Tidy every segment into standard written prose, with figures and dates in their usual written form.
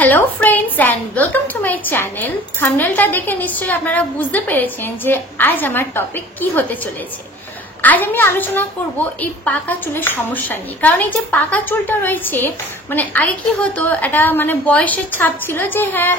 Hello friends and welcome to my channel. থাম্বনেলটা দেখে নিশ্চয়ই আপনারা বুঝতে পেরেছেন যে আজ আমার টপিক কি হতে চলেছে। আজ আমি আলোচনা করব এই পাকা চুলের সমস্যা নিয়ে। কারণ এই যে পাকা চুলটা রয়েছে মানে আগে কি হতো এটা মানে বয়সের ছাপ ছিল যে হ্যাঁ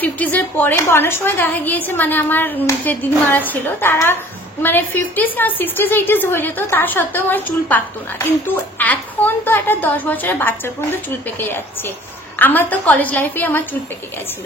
50s এর পরে বা অনেক সময় দেখা গিয়েছে মানে আমার যে দিদিমারা ছিল তারা মানে 50s না 60s 80s হয়ে যেত, তার সত্ত্বেও আমার চুল পাকতো না। কিন্তু এখন তো একটা 10 বছরের বাচ্চা পর্যন্ত চুল পেকে যাচ্ছে। আমার তো কলেজ লাইফে আমার চুল পেকে গেছিল।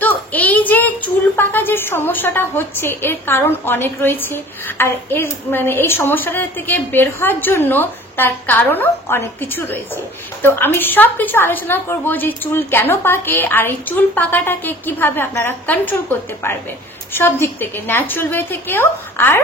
তো এই যে চুল পাকা যে সমস্যাটা হচ্ছে এর কারণ অনেক রয়েছে, আর এর মানে এই সমস্যাটা থেকে বের হওয়ার জন্য তার কারণও অনেক কিছু রয়েছে। তো আমি সবকিছু আলোচনা করব যে চুল কেন পাকে আর এই চুল পাকাটাকে কিভাবে আপনারা কন্ট্রোল করতে পারবেন সব দিক থেকে, ন্যাচারাল ওয়ে থেকেও আর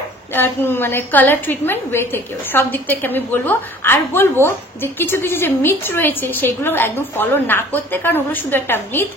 মানে কালার ট্রিটমেন্ট ওয়ে থেকেও, সব দিক থেকে আমি বলবো। আর বলবো যে কিছু কিছু যে মিথ রয়েছে সেগুলো একদম ফলো না করতে, কারণ ওগুলো শুধু একটা মিথ,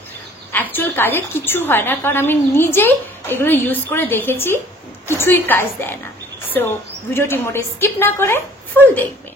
অ্যাকচুয়াল কাজে কিছু হয় না। কারণ আমি নিজেই এগুলো ইউজ করে দেখেছি, কিছুই কাজ দেয় না। সো ভিডিওটি মোটে স্কিপ না করে ফুল দেখবে।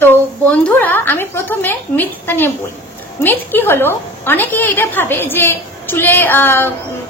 তো বন্ধুরা আমি প্রথমে মিথটা নিয়ে বলি। মিথ কি হলো, অনেকেই এটা ভাবে যে চুলে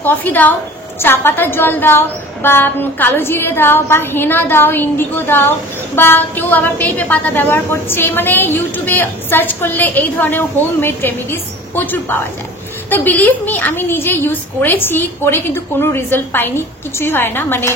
কফি দাও, চা পাতার জল দাও, বা কালো জিরে দাও, বা হেনা দাও, ইন্ডিগো দাও, বা কেউ আবার পেঁপে পাতা ব্যবহার করছে। মানে ইউটিউবে সার্চ করলে এই ধরনের হোম মেড রেমেডিস প্রচুর পাওয়া যায়। তো বিলিভ মি আমি নিজে ইউজ করেছি, করে কিন্তু কোনো রেজাল্ট পাইনি, কিছুই হয় না। মানে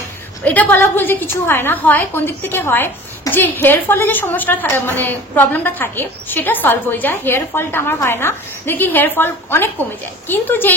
এটা বলা ভুল যে কিছু হয় না, হয় কোন দিক থেকে হয় যে হেয়ার ফলে যে সমস্যাটা মানে প্রবলেমটা থাকে সেটা সলভ হয়ে যায়। হেয়ার ফলটা আমার হয় না, দেখি হেয়ার ফল অনেক কমে যায়। কিন্তু যে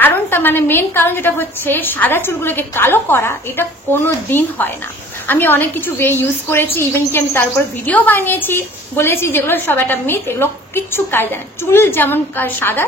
কারণটা মানে মেন কারণ যেটা হচ্ছে সাদা চুলগুলোকে কালো করা, এটা কোনো দিন হয় না। আমি অনেক কিছু ওয়ে ইউজ করেছি, ইভেন কি আমি তার উপর ভিডিও বানিয়েছি, বলেছি যেগুলো সব একটা মিথ, এগুলো কিচ্ছু কাজ দেয় না। চুল যেমন সাদা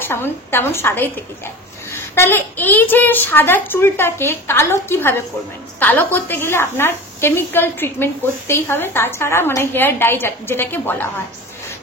তেমন সাদাই থেকে যায়। তাহলে এই যে সাদা চুলটাকে কালো কিভাবে করবেন? কালো করতে গেলে আপনার কেমিক্যাল ট্রিটমেন্ট করতেই হবে, তাছাড়া মানে হেয়ার ডাই যেটাকে বলা হয়।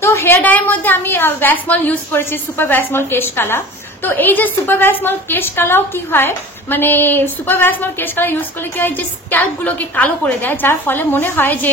তো হেয়ার ডাইয়ের মধ্যে আমি ভ্যাসমল ইউজ করেছি, সুপার ভ্যাসমল কেশ কালা। তো এই যে সুপার ভ্যাসমল কেশ কালাও কি হয়, মানে সুপার ভ্যাসমল কেশ কালা ইউজ করলে কি হয় যে স্ক্যাল্প গুলোকে কালো করে দেয়, যার ফলে মনে হয় যে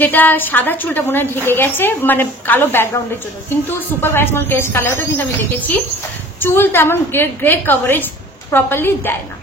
যেটা সাদা চুলটা মনে হয় ঢেকে গেছে মানে কালো ব্যাকগ্রাউন্ডের জন্য। কিন্তু সুপার ভ্যাসমল কেশ কালাটা কিন্তু আমি দেখেছি চুল তেমন গ্রে কভারেজ প্রপারলি দেয় না।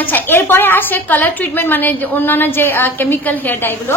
আচ্ছা, এরপরে আসে কালার ট্রিটমেন্ট, মানে অন্যান্য যে কেমিক্যাল হেয়ার ডাই গুলো।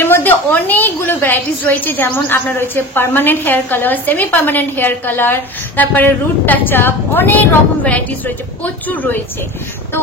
এর মধ্যে অনেকগুলো ভ্যারাইটিস রয়েছে, যেমন আপনার রয়েছে permanent hair colour, semi permanent hair colour, তারপরে রুট টাচ আপ, অনেক রকম ভ্যারাইটিস রয়েছে, প্রচুর রয়েছে। তো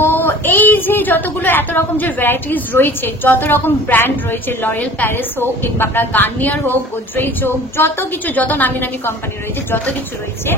এই যে যতগুলো এত রকম যে ভ্যারাইটিস রয়েছে, যত রকম ব্র্যান্ড রয়েছে, লরিয়াল, প্যারিস হোক কিংবা আপনার গার্নিয়ার হোক, গোদরেজ হোক, যত কিছু যত নামি নামি কোম্পানি রয়েছে, যত কিছু রয়েছে,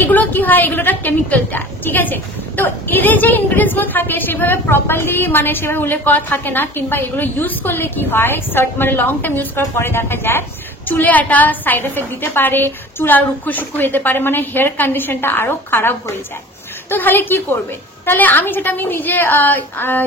এগুলো কি হয়, এগুলোটা কেমিক্যালটা, ঠিক আছে। তো এদের যে ইনগ্রিডিয়েন্টস গুলো থাকে সেভাবে প্রপারলি মানে সেভাবে উল্লেখ করা থাকে না, কিংবা এগুলো ইউজ করলে কি হয় মানে লং টাইম ইউজ করার পরে দেখা যায় চুলে একটা সাইড এফেক্ট দিতে পারে, চুল আরো রুক্ষ সূক্ষ্ম হতে পারে, মানে হেয়ার কন্ডিশনটা আরো খারাপ হয়ে যায়। তো তাহলে কি করবে? তাহলে আমি যেটা আমি নিজে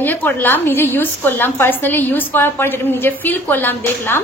ইয়ে করলাম, নিজে ইউজ করলাম, পার্সোনালি ইউজ করার পরে যেটা আমি নিজে ফিল করলাম, দেখলাম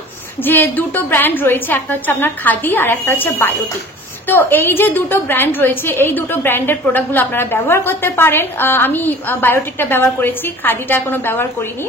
যে দুটো ব্র্যান্ড রয়েছে, একটা হচ্ছে আপনার খাদি আর একটা হচ্ছে বায়োটিক। তো এই যে দুটো ব্র্যান্ড রয়েছে, এই দুটো ব্র্যান্ডের প্রোডাক্টগুলো আপনারা ব্যবহার করতে পারেন। আমি বায়োটিকটা ব্যবহার করেছি, খাদিটা এখনো ব্যবহার করিনি।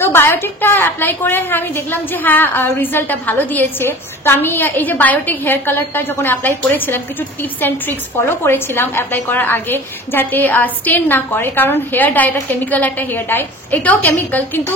তো বায়োটিকটা অ্যাপ্লাই করে হ্যাঁ আমি দেখলাম যে হ্যাঁ রেজাল্টটা ভালো দিয়েছে। তো আমি এই যে বায়োটিক হেয়ার কালারটা যখন অ্যাপ্লাই করেছিলাম, কিছু টিপস অ্যান্ড ট্রিক্স ফলো করেছিলাম অ্যাপ্লাই করার আগে, যাতে স্টেন না করে। কারণ হেয়ার ডাইটা কেমিক্যাল একটা হেয়ার ডাই, এটাও কেমিক্যাল, কিন্তু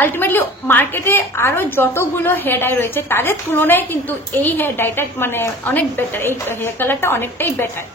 আলটিমেটলি মার্কেটে আরো যতগুলো হেয়ার ডাই রয়েছে তাদের তুলনায় কিন্তু এই হেয়ার ডাইটা মানে অনেক বেটার, এই হেয়ার কালারটা অনেকটাই বেটার।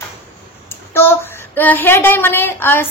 তো হেয়ার ডাই মানে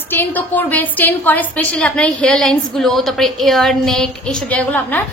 স্টেন তো করবে, স্টেন করে স্পেশালি আপনার হেয়ার লাইন্স গুলো, তারপরে এয়ার, নেক, এইসব জায়গাগুলো আপনার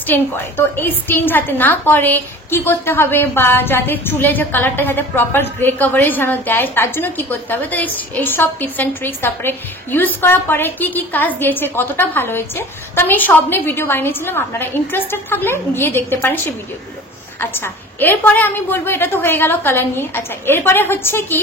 স্টেন করে। তো এই স্টেন যাতে না করে কি করতে হবে, বা যাতে চুলে যে কালারটা যাতে প্রপার গ্রে কভারেজ যেন দেয়, তার জন্য কি করতে হবে। তো এই সব টিপস অ্যান্ড ট্রিক্স, তারপরে ইউজ করার পরে কি কি কাজ দিয়েছে, কতটা ভালো হয়েছে, তো আমি সব নিয়ে ভিডিও বানিয়েছিলাম। আপনারা ইন্টারেস্টেড থাকলে গিয়ে দেখতে পারেন সেই ভিডিওগুলো। আচ্ছা, এরপরে আমি বলবো, এটা তো হয়ে গেল কালার নিয়ে। আচ্ছা, এরপরে হচ্ছে কি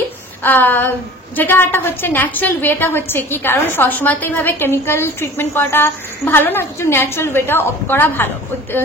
যেটা একটা হচ্ছে ন্যাচারাল ওয়েটা হচ্ছে কি, কারণ সবসময় তো এইভাবে কেমিক্যাল ট্রিটমেন্ট করাটা ভালো না, কিছু ন্যাচারাল ওয়েটা অপ্ট করা ভালো,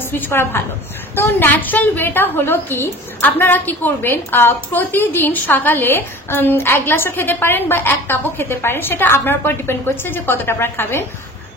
সুইচ করা ভালো। তো ন্যাচারাল ওয়েটা হলো কি, আপনারা কি করবেন, প্রতিদিন সকালে 1 গ্লাসও খেতে পারেন বা 1 কাপও খেতে পারেন, সেটা আপনার উপর ডিপেন্ড করছে যে কতটা আপনারা খাবেন।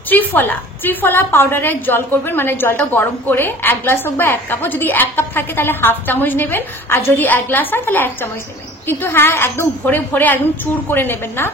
ত্রিফলা পাউডারের জল করবেন, মানে জলটা গরম করে 1 গ্লাস হোক বা 1 কাপ, যদি 1 কাপ থাকে তাহলে হাফ চামচ নেবেন, আর যদি 1 গ্লাস হয় তাহলে 1 চামচ নেবেন। কিন্তু হ্যাঁ, একদম ভরে ভরে একদম চুর করে নেবেন না,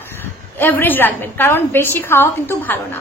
এভারেজ রাখবেন, কারণ বেশি খাওয়া কিন্তু ভালো না।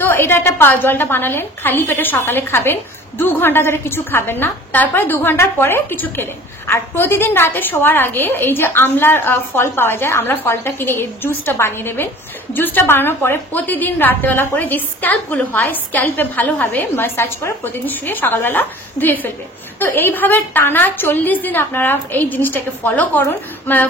তো এটা একটা জলটা বানালেন, খালি পেটে সকালে খাবেন, 2 ঘন্টা ধরে কিছু খাবেন না, তারপরে 2 ঘন্টার পরে কিছু খেলেন। আর প্রতিদিন রাতে শোয়ার আগে এই যে আমলার ফল পাওয়া যায়, আমলার ফলটা কিনে এই জুসটা বানিয়ে নেবেন। জুসটা বানানোর পরে প্রতিদিন রাতেবেলা করে যে স্ক্যাল্পগুলো হয়, স্ক্যাল্পে ভালোভাবে ম্যাসাজ করে প্রতিদিন শুয়ে সকালবেলা ধুয়ে ফেলবে। তো এইভাবে টানা 40 দিন আপনারা এই জিনিসটাকে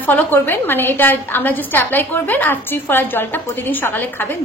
ফলো করবেন, মানে এটা আমলা জুসটা অ্যাপ্লাই করবেন, আর ত্রিফলার জলটা প্রতিদিন সকালে খাবেন।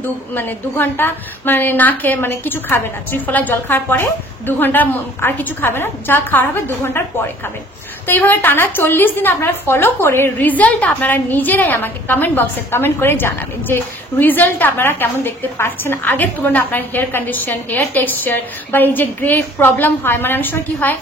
2 ঘন্টা মানে না খেয়ে, মানে কিছু খাবে না, ত্রিফলার জল খাওয়ার পরে 2 ঘন্টা আর কিছু খাবে না, যা খাওয়া হবে 2 ঘন্টার পরে খাবেন। তো এইভাবে টানা 40 দিন আপনারা ফলো করে রেজাল্ট আপনারা নিজেরাই আমাকে কমেন্ট বক্সে কমেন্ট করে জানাবেন যে রেজাল্ট আপনারা কেমন দেখতে পাচ্ছেন আগের তুলনায়। আপনার হেয়ার কন্ডিশন, হেয়ার টেক্সচার বা এই যে গ্রে প্রবলেম হয়, মানে অনেক সময় কি হয়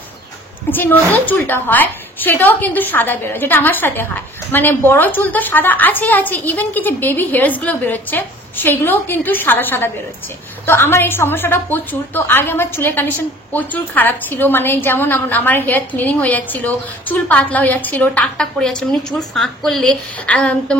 যে নতুন চুলটা হয় সেটাও কিন্তু সাদা বেরোয়, যেটা আমার সাথে হয়। মানে বড় চুল তো সাদা আছে, ইভেন কি যে বেবি হেয়ার্স গুলো বেরোচ্ছে সেগুলোও কিন্তু সাদা সাদা বেরোচ্ছে। তো আমার এই সমস্যাটা প্রচুর। তো আগে আমার চুলের কন্ডিশন প্রচুর খারাপ ছিল, মানে যেমন আমার হেয়ার থিনিং হয়ে যাচ্ছিল, চুল পাতলা হয়ে যাচ্ছিল, টাক পড়ে যাচ্ছিল, মানে চুল ফাঁক করলে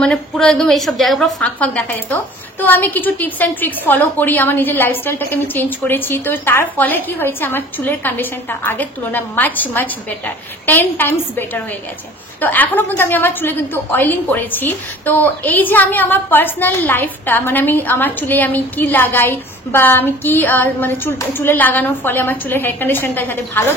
মানে পুরো একদম এইসব জায়গাগুলো ফাঁক দেখা যেত। তো আমি কিছু টিপস অ্যান্ড ট্রিক্স ফলো করি, আমার নিজের লাইফস্টাইলটাকে আমি চেঞ্জ করেছি। তো তার ফলে কি হয়েছে, আমার চুলের কন্ডিশনটা আগের তুলনায় মাচ বেটার, 10 টাইমস বেটার হয়ে গেছে। তো এখনো পর্যন্ত আমি আমার চুলে কিন্তু অয়েলিং করেছি। তো এই যে আমি আমার পার্সোনাল লাইফটা, মানে আমি আমার চুলে আমি কি লাগাই বা আমি কি মানে চুলে লাগানোর ফলে আমার চুলের হেয়ার কন্ডিশনটা যাতে ভালো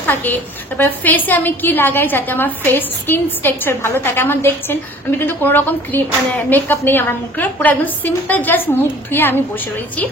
থাকে, তারপরে ফেসে আমি কি লাগাই যাতে আমার ফেস স্কিন টেক্সচার ভালো থাকে। আমার দেখছেন আমি কিন্তু কোনো রকম ক্রিম মানে মেকআপ নেই আমার মুখে, পুরো একদম সিম্পল জাস্ট মুখ ধুয়ে আমি বসে রয়েছি,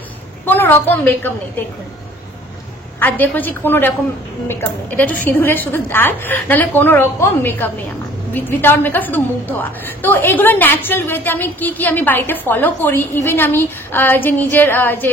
কোনো রকম মেকআপ নেই, দেখুন। আর দেখছি কোনো রকম মেকআপ নেই, এটা একটু সিঁদুরের শুধু দাগ, নাহলে কোনো রকম মেকআপ নেই আমার, উইথাউট মেকআপ, শুধু মুখ ধোয়া। তো এগুলো ন্যাচারাল ওয়েতে আমি কি আমি বাড়িতে ফলো করি, ইভেন আমি যে নিজের যে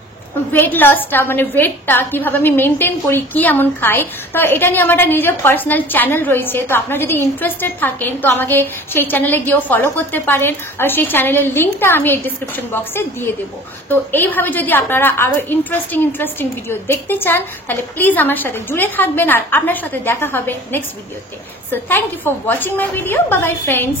ওয়েট লসটা, মানে ওয়েটটা কিভাবে আমি মেনটেন করি, কি এমন খাই, তো এটা নিয়ে আমার একটা নিজের পার্সোনাল চ্যানেল রয়েছে। তো আপনারা যদি ইন্টারেস্টেড থাকেন তো আমাকে সেই চ্যানেলে গিয়েও ফলো করতে পারেন, আর সেই চ্যানেলের লিঙ্কটা আমি এই ডিসক্রিপশন বক্সে দিয়ে দেবো। তো এইভাবে যদি আপনারা আরো ইন্টারেস্টিং ভিডিও দেখতে চান তাহলে প্লিজ আমার সাথে জুড়ে থাকবেন, আর আপনার সাথে দেখা হবে নেক্সট ভিডিওতে। So thank you for watching my video. Bye bye friends.